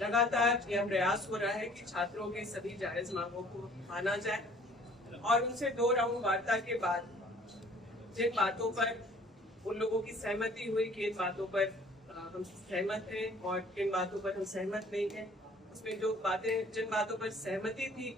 लगातार यह प्रयास हो रहा है कि छात्रों के सभी जायज मांगों को माना जाए और उनसे 2 राउंड वार्ता के बाद जिन बातों पर उन लोगों की सहमति हुई कि इन बातों पर हम सहमत हैं और किन बातों पर हम सहमत नहीं हैं, उसमें जिन बातों पर सहमति थी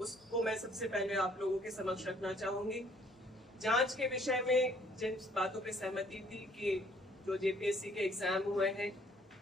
उसको मैं सबसे पहले आप लोगों के समक्ष रखना चाहूंगी। जांच के विषय में जिन बातों पर सहमति थी कि जो जेपीएससी के एग्जाम हुए हैं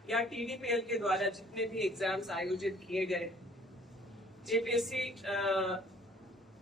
या टीडीपीएल के द्वारा जितने भी एग्जाम्स आयोजित किए गए, जेपीएससी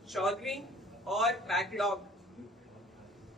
शॉर्टरिंग और बैकलॉग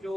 जो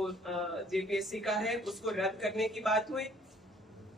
जेपीएससी का है उसको रद्द करने की बात हुई।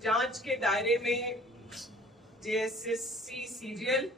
जांच के दायरे में जेएसएससी सीजीएल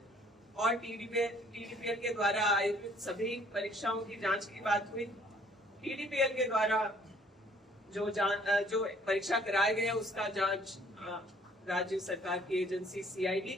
और टीडीपीएल के द्वारा आयोजित सभी परीक्षाओं की जांच की बात हुई। टीडीपीएल के द्वारा जो परीक्षा कराए गए उसका जांच राज्य सरकार की एजेंसी सीआईडी,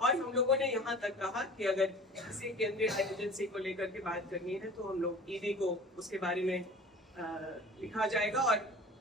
और हम लोगों ने यहाँ तक कहा कि अगर किसी केंद्रीय एजेंसी को लेकर के बात करनी है तो हम लोग ईडी को उसके बारे में लिखा जाएगा और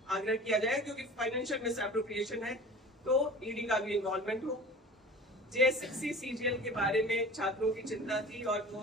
आग्रह किया जाएगा, क्योंकि फाइनेंशियल मिसअप्रोप्रिएशन है तो ईडी का भी इन्वॉल्वमेंट हो। जेएसएससी सीजीएल के बारे में छात्रों की चिंता थी और वो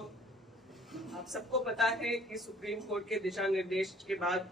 आप सबको पता है कि सुप्रीम कोर्ट के दिशा निर्देश के बाद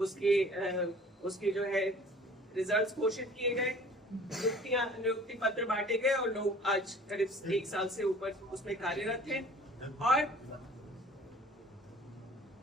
उसकी जो है रिजल्ट्स घोषित किए गए, नियुक्ति पत्र बांटे गए और लोग आज करीब 1 साल से ऊपर उसमें कार्यरत हैं। और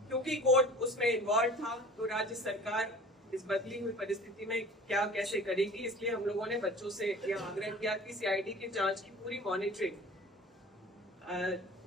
क्योंकि कोर्ट उसमें इन्वॉल्व था तो राज्य सरकार इस बदली हुई परिस्थिति में क्या कैसे करेगी, इसलिए हम लोगों ने बच्चों से यह आग्रह किया कि सीआईडी की जांच की पूरी मॉनिटरिंग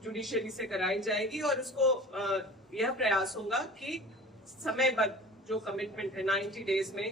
जुडिशियरी से कराई जाएगी और उसको यह प्रयास होगा कि समयबद्ध जो कमिटमेंट है 90 डेज में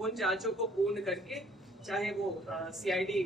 उन जांचों को पूर्ण करके, चाहे वो सीआईडी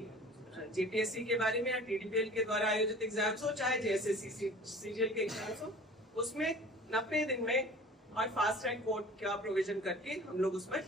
जेपीएससी के बारे में या टीडीपीएल के द्वारा आयोजित एग्जाम्स हो, चाहे जेएसएससी सीजीएल के एग्जाम्स हो, उसमें 90 दिन में और फास्ट ट्रैक कोर्ट का प्रोविजन करके हम लोग उसमें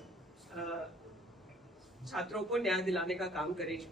छात्रों को न्याय दिलाने का काम करेंगे।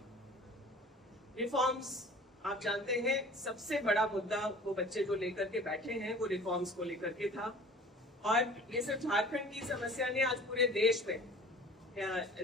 रिफॉर्म्स आप जानते हैं सबसे बड़ा मुद्दा वो बच्चे जो लेकर के बैठे हैं वो रिफॉर्म्स को लेकर के था, और ये सिर्फ झारखंड की समस्या नहीं, आज पूरे देश में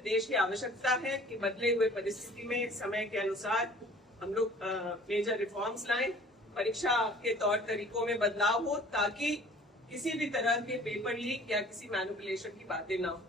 देश की आवश्यकता है कि बदले हुए परिस्थिति में समय के अनुसार हम लोग मेजर रिफॉर्म्स लाएं, परीक्षा के तौर तरीकों में बदलाव हो ताकि किसी भी तरह के पेपर लीक या किसी मैनिपुलेशन की बातें ना हो।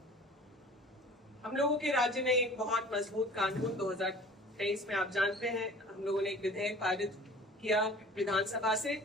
हम लोगों के राज्य ने एक बहुत मजबूत कानून 2023 में आप जानते हैं हम लोगों ने एक विधेयक पारित किया विधानसभा से,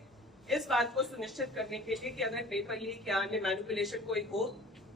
इस बात को सुनिश्चित करने के लिए कि अगर पेपर लीक या अन्य मैनिपुलेशन कोई हो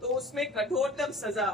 तो उसमें कठोरतम सजा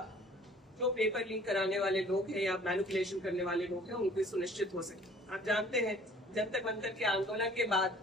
जो पेपर लीक कराने वाले लोग हैं या मैनिपुलेशन करने वाले लोग हैं उनको सुनिश्चित हो सके। आप जानते हैं जंतर मंतर के आंदोलन के बाद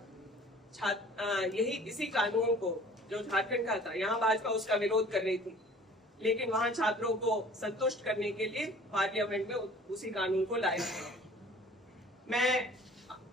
इसी कानून को जो झारखंड का था, यहाँ भाजपा उसका विरोध कर रही थी, लेकिन वहां छात्रों को संतुष्ट करने के लिए पार्लियामेंट में उसी कानून को लाया। मैं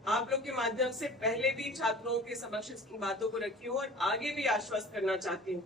आप लोग के माध्यम से पहले भी छात्रों के समक्ष इसकी बातों को रखी हूँ और आगे भी आश्वस्त करना चाहती हूँ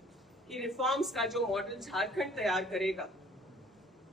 कि रिफॉर्म्स का जो मॉडल झारखंड तैयार करेगा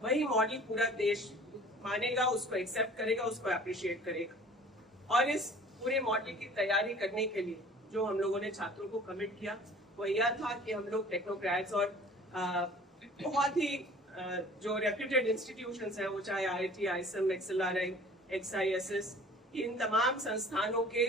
वही मॉडल पूरा देश मानेगा, उसको एक्सेप्ट करेगा, उसको अप्रिशिएट करेगा। और इस पूरे मॉडल की तैयारी करने के लिए जो हम लोगों ने छात्रों को कमिट किया वो यह था कि हम लोग टेक्नोक्रेट्स और बहुत ही जो रेप्यूटेड इंस्टीट्यूशंस हैं, वो चाहे आईआईटी, आईएसएम, एक्सएलआरआई, एक्सआईएसएस, इन तमाम संस्थानों के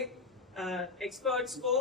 एक्सपर्ट्स को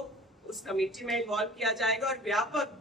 उस कमेटी में इन्वॉल्व किया जाएगा और व्यापक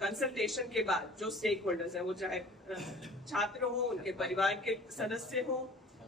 कंसल्टेशन के बाद जो स्टेक होल्डर्स हैं, वो चाहे छात्र हो, उनके परिवार के सदस्य हो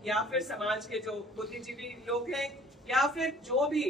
या फिर समाज के जो बुद्धिजीवी लोग हैं या फिर जो भी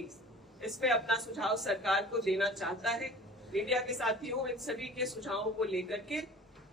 इसमें अपना सुझाव सरकार को देना चाहता है, मीडिया के साथी हो, इन सभी के सुझावों को लेकर के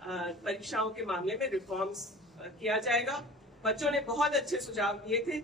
परीक्षाओं के मामले में रिफॉर्म्स किया जाएगा। बच्चों ने बहुत अच्छे सुझाव दिए थे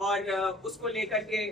और उसको लेकर के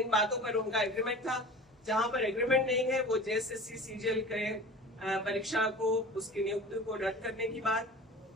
इन बातों पर उनका एग्रीमेंट था। जहां पर एग्रीमेंट नहीं है वो जेएसएससी सीजीएल के परीक्षा को उसकी नियुक्ति को रद्द करने की बात,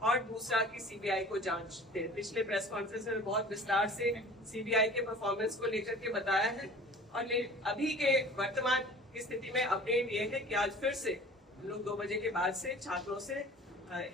और दूसरा कि सीबीआई को जांच दे। पिछले प्रेस कॉन्फ्रेंस में बहुत विस्तार से सीबीआई के परफॉर्मेंस को लेकर के बताया है और अभी के वर्तमान की स्थिति में अपडेट ये है कि आज फिर से लोग 2 बजे के बाद से छात्रों से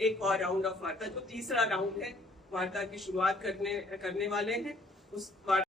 एक और राउंड ऑफ वार्ता, जो तीसरा राउंड है, वार्ता की शुरुआत करने वाले हैं। उस